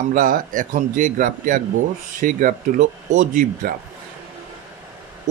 আমরা এখন যে গ্রাফটি আঁকবো সেই গ্রাফটি হলো অজীব গ্রাফ।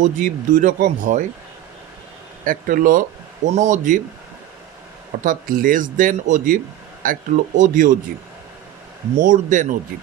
অজীব দুই রকম হয়, একটা হলো অনঅজীব অর্থাৎ লেস দেন অজীব, একটা হলো অধি অজীব মোর দেন অজীব।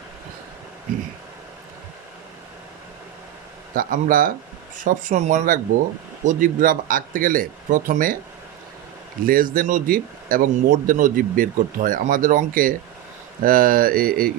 তা আমরা সবসময় মনে রাখবো অজীব গ্রাফ আঁকতে গেলে প্রথমে লেস দেন অজীব এবং মোর দেন অজীব বের করতে হয়। আমাদের অঙ্কে এই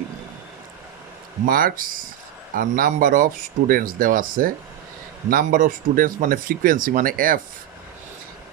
মার্কস আর নাম্বার অফ স্টুডেন্টস দেওয়া আছে। নাম্বার অফ স্টুডেন্টস মানে ফ্রিকোয়েন্সি মানে এফ।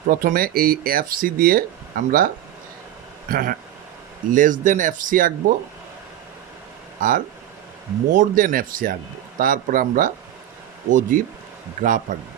প্রথমে এই এফসি দিয়ে আমরা লেস দেন এফসি আঁকবো আর মোর দেন এফসি আঁকবো, তারপর আমরা অজীব গ্রাফ আঁকবো।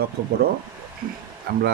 লক্ষ্য করো, আমরা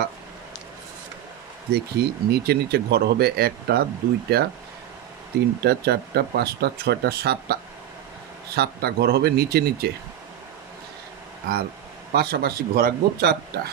দেখি নিচে নিচে ঘর হবে একটা, দুইটা, তিনটা, চারটা, পাঁচটা, ছয়টা, সাতটা ঘর হবে নিচে নিচে, আর পাশাপাশি ঘর আঁকবো চারটা।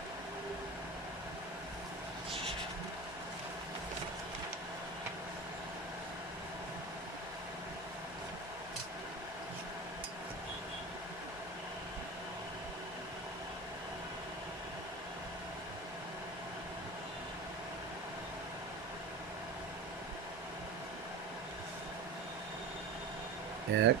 এক,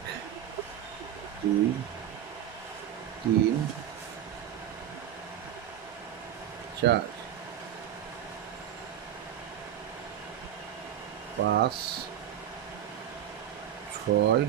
দুই, তিন, চার, পাঁচ, ছয়,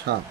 সাত।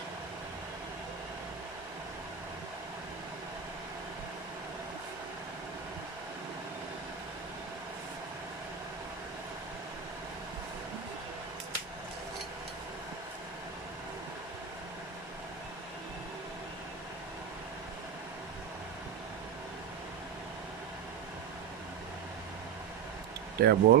টেবল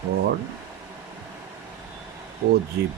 ফর অজীব।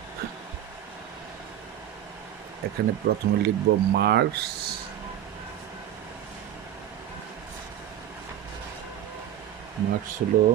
এখানে প্রথমে লিখব মার্কস, মার্কস হলো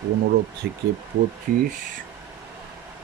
15 থেকে 25,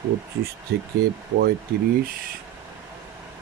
25 থেকে 35,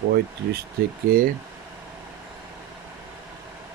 35 থেকে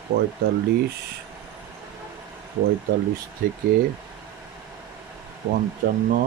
45, 45 থেকে 55,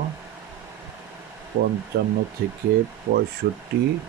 55 থেকে 65,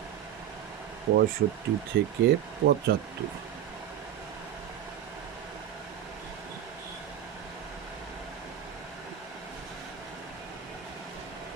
65 থেকে 75।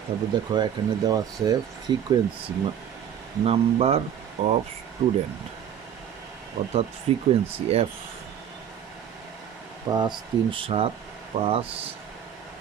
তারপর দেখো এখানে দেওয়া আছে ফ্রিকোয়েন্সি, নাম্বার অফ স্টুডেন্ট অর্থাৎ ফ্রিকোয়েন্সি এফ। 5, 3, 7, 5,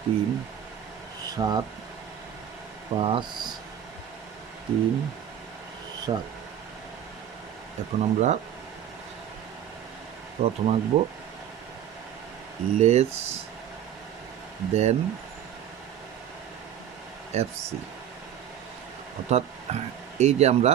3, 7, 5, 3, 7। এখন আমরা প্রথম আঁকব লেস দেন এফসি, অর্থাৎ এই যে আমরা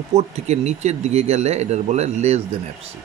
উপর থেকে নিচের দিকে গেলে এটার বলে লেস দেন এফসি।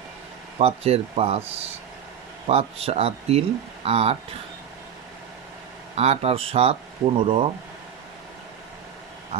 5-এর 5, 5 আর 3 8, 8 আর 7 15,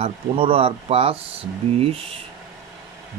আর 15 আর 5 20,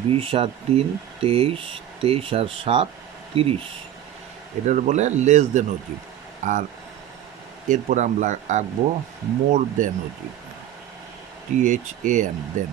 20 আর 3 23, 23 আর 7 30। এটার বলে লেস দেন অজীব। আর এরপর আমরা আঁকবো মোর দেন অজীব, THAN দেন,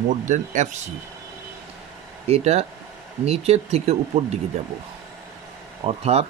মোর দেন এফসি। এটা নিচের থেকে উপর দিকে যাব, অর্থাৎ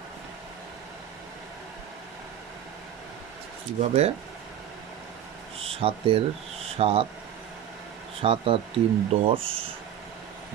কীভাবে 7-এর 7, 7 আর 3 10,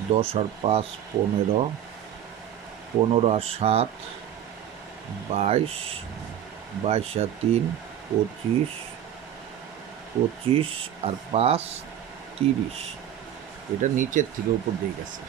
10 আর 5 15, 15 আর 7 22, 22 আর 3 25, 25 আর 5 30। এটা নিচের থেকে উপর দিয়ে গেছে।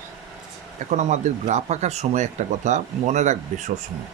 এখন আমাদের গ্রাফ আঁকার সময় একটা কথা মনে রাখবে সবসময়,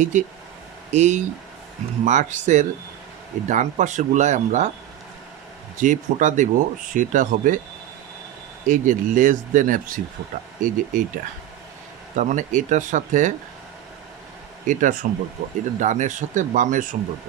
এই যে এই মার্কসের এই ডান পাশেগুলায় আমরা যে ফোঁটা দেব সেটা হবে এই যে লেস দেন এফসির ফোঁটা, এই যে এইটা। তার মানে এটার সাথে এটার সম্পর্ক, এটা ডানের সাথে বামের সম্পর্ক।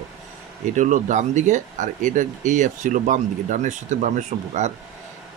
এটা হলো ডান দিকে, আর এটা এই এফসি হলো বাম দিকে, ডানের সাথে বামের সম্পর্ক। আর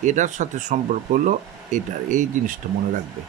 এটার সাথে সম্পর্ক হলো এটার। এই জিনিসটা মনে রাখবে,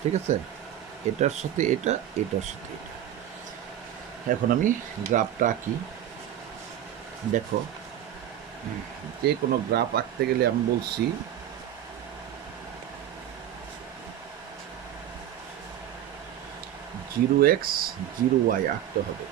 ঠিক আছে? এটার সাথে এটা, এটার সাথে এটা। এখন আমি গ্রাফটা আঁকি। দেখো, যে কোনো গ্রাফ আঁকতে গেলে আমি বলছি জিরো এক্স 0 ওয়াই আঁকতে হবে।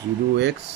Zero X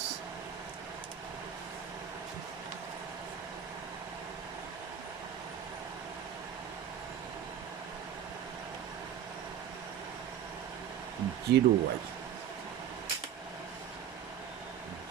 zero Y,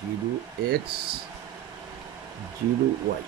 0x 0 Y.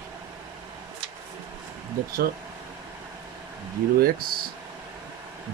দেখছো, 0x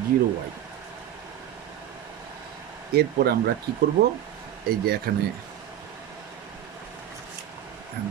0 ওয়াই। এরপরে আমরা কি করব, এই যে এখানে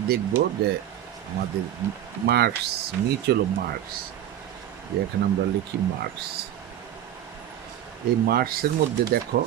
দেখব যে আমাদের মার্কস, নিচে হলো মার্কস, যে এখানে আমরা লিখি মার্কস। এই মার্কসের মধ্যে দেখো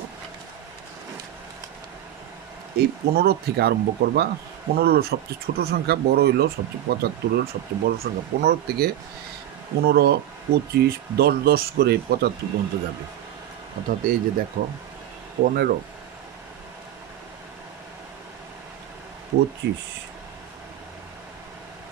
এই 15 থেকে আরম্ভ করবা। 15 হলো সবচেয়ে ছোট সংখ্যা, বড় হইলো সবচেয়ে 75 হলো সবচেয়ে বড় সংখ্যা। 15 থেকে 15, 25, 10 10 করে 75 পর্যন্ত যাবে। অর্থাৎ এই যে দেখো 15, 25,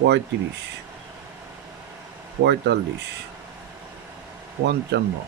35, 45, 55,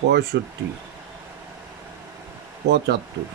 65, 75।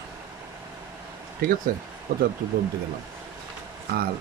ঠিক আছে, 75 পর্যন্ত গেলাম। আর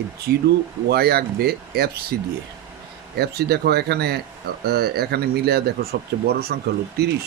এই 0 ওয়াই আঁকবে এফসি দিয়ে। এফসি দেখো এখানে মিলে দেখো সবচেয়ে বড় সংখ্যা হলো 30।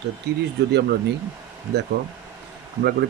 তো 30 যদি আমরা নিই, দেখো আমরা করি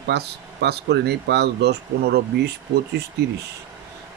5 করে নিই, 5, 10, 15, 20, 25, 30।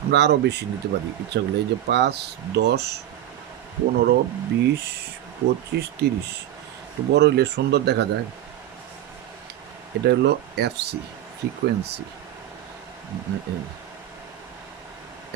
আমরা আরও বেশি নিতে পারি ইচ্ছা করলে। এই যে 5, 10, 15, 20, 25, 30। একটু বড় হইলে সুন্দর দেখা যায়। এটা হলো FC, frequency,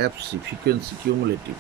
FC frequency cumulative.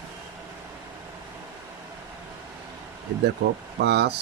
দেখো 5,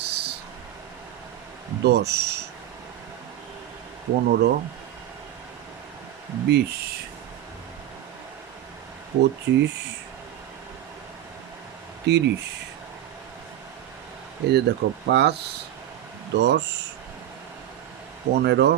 10, 15, 20, 25, 30। এই যে দেখো 5, 10, 15,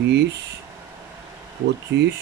20, 25,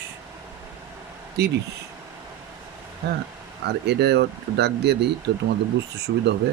30। হ্যাঁ, আর এটা ডাক দিয়ে দিই তো তোমাদের বুঝতে সুবিধা হবে।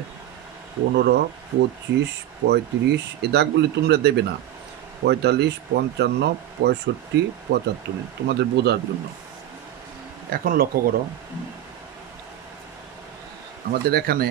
15, 25, 35, এই দাগগুলি তোমরা দেবে না। 45, 55, 65, 75 তোমাদের বোঝার জন্য। এখন লক্ষ্য করো, আমাদের এখানে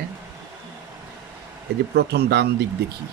এই যে প্রথম ডান দিক দেখি,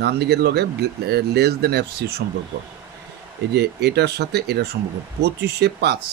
ডান দিকের লগে লেস দেন এফসির সম্পর্ক। এই যে এটার সাথে এটার সম্পর্ক 25-এ 5।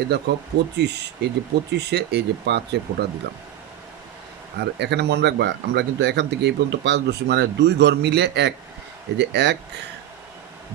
এই দেখো 25, এই যে 25-এ এই যে 5-এ ফোঁটা দিলাম। আর এখানে মনে রাখবা, আমরা কিন্তু এখান থেকে এই পর্যন্ত 5 দশমিক মানে 2 ঘর মিলে 1। এই যে 1,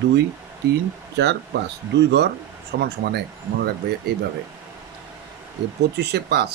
2, 3, 4, 5, 2 ঘর সমান সমান 1, মনে রাখবে এইভাবে। এই 25-এ 5,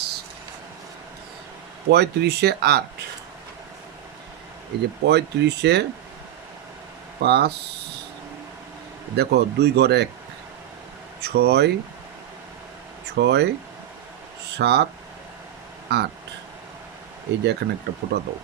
35-এ 8। এই যে 35-এ 5, দেখো 2 ঘর 1, 6, 6, 7, 8। এই যে এখানে একটা ফোঁটা দাও।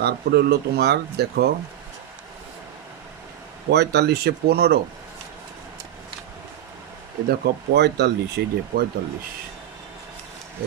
তারপরে হলো তোমার দেখো 45-এ 15। এই দেখো 45, এই যে 45,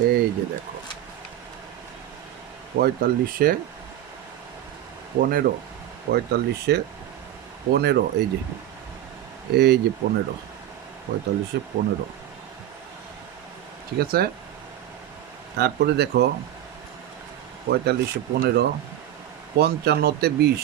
এই যে দেখো 45-এ 15, 45-এ 15, এই যে 15, 45-এ 15, ঠিক আছে। তারপরে দেখো 45-এ 15, 55-তে 20,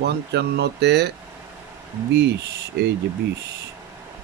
55-তে 20, এই যে 20,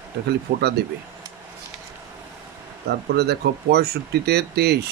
এটা খালি ফোঁটা দেবে। তারপরে দেখো 65-তে 23,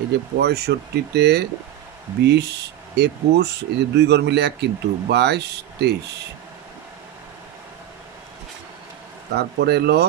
এই যে 65-তে 20, 21, এই যে 2 ঘর মিলে 1 কিন্তু 22, 23। তারপরে এলো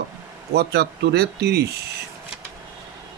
75-এ 30,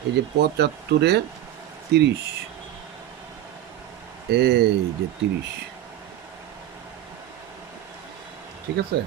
এই যে 75-এ 30, এই যে 30, ঠিক আছে।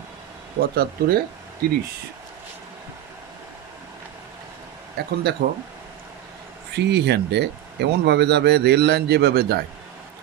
75-এ 30। এখন দেখো ফ্রি হ্যান্ডে এমনভাবে যাবে, রেল লাইন যেভাবে যায়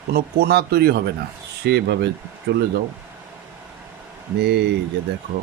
কোনো কোনা তৈরি হবে না, সেভাবে চলে যাও। এই যে দেখো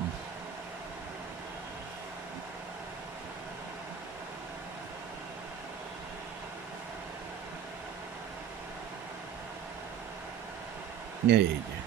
এই যে,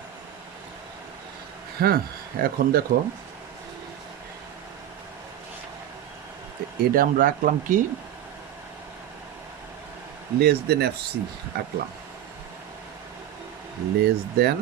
হ্যাঁ। এখন দেখো এটা আমরা আঁকলাম কি, লেস দেন এফসি আঁকলাম, লেস দেন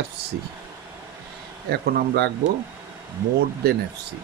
এফসি। এখন আমরা আঁকবো মোর দেন এফসি।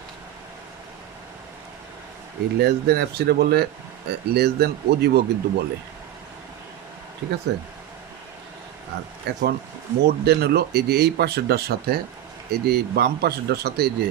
এই লেস দেন এফসিরে বলে লেস দেন ওজিবও কিন্তু বলে, ঠিক আছে। আর এখন মোর দেন হলো এই যে এই পাশেরটার সাথে, এই যে বাম পাশেরটার সাথে এই যে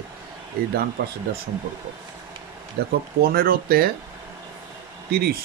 এই ডান পাশেরটার সম্পর্ক। দেখো 15-তে 30,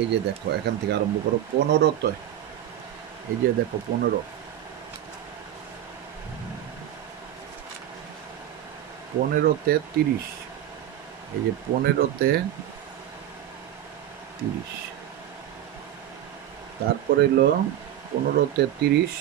এই যে দেখো এখান থেকে আরম্ভ করো 15-তে, এই যে দেখো 15, 15-তে 30, এই যে 15-তে 30। তারপরে এলো 15-তে 30,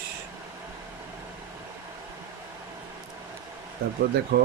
তারপর দেখো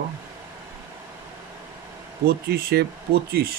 25-এ 25,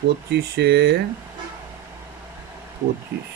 25-এ 25,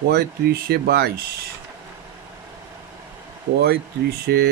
35-এ 22, 35-এ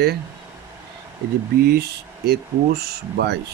এই যে 20, 21, 22,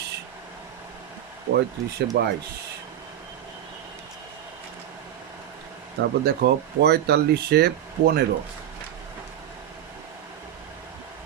35-এ 22। তারপর দেখো 45-এ 15,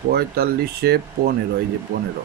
45-এ 15, এই যে 15,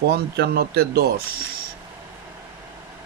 55-তে 10,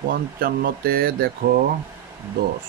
55-তে দেখো 10,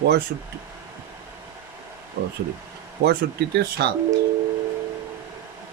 65-তে 7,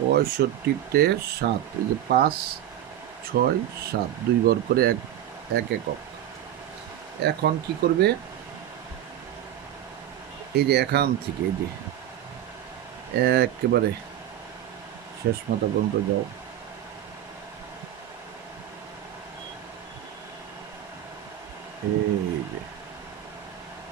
65-তে 7, এই যে 5, 6, 7, 2 ঘর করে 1 একক। এখন কি করবে, এই যে এখান থেকে এই যে একেবারে শেষ মাথা পর্যন্ত যাও, এই যে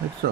দেখছ,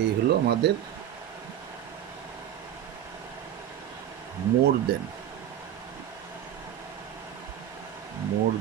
এই হলো আমাদের মোর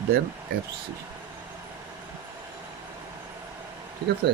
দেন এফসি, ঠিক আছে।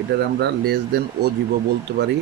এটার আমরা লেস দেন ও জিবো বলতে পারি,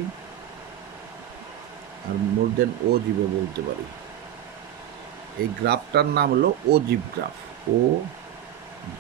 আর মোর দেন ও জিবো বলতে পারি। এই গ্রাফটার নাম হলো ওজিভ গ্রাফ,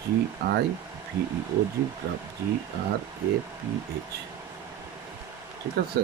OGIVE, ওজিভ গ্রাফ, GRAPH, ঠিক আছে।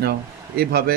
নাও এইভাবে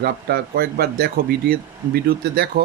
গ্রাফটা কয়েকবার দেখো, ভিডিওতে দেখো,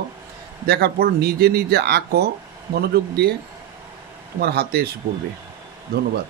দেখার পর নিজে নিজে আঁকো মনোযোগ দিয়ে, তোমার হাতে এসে পড়বে। ধন্যবাদ।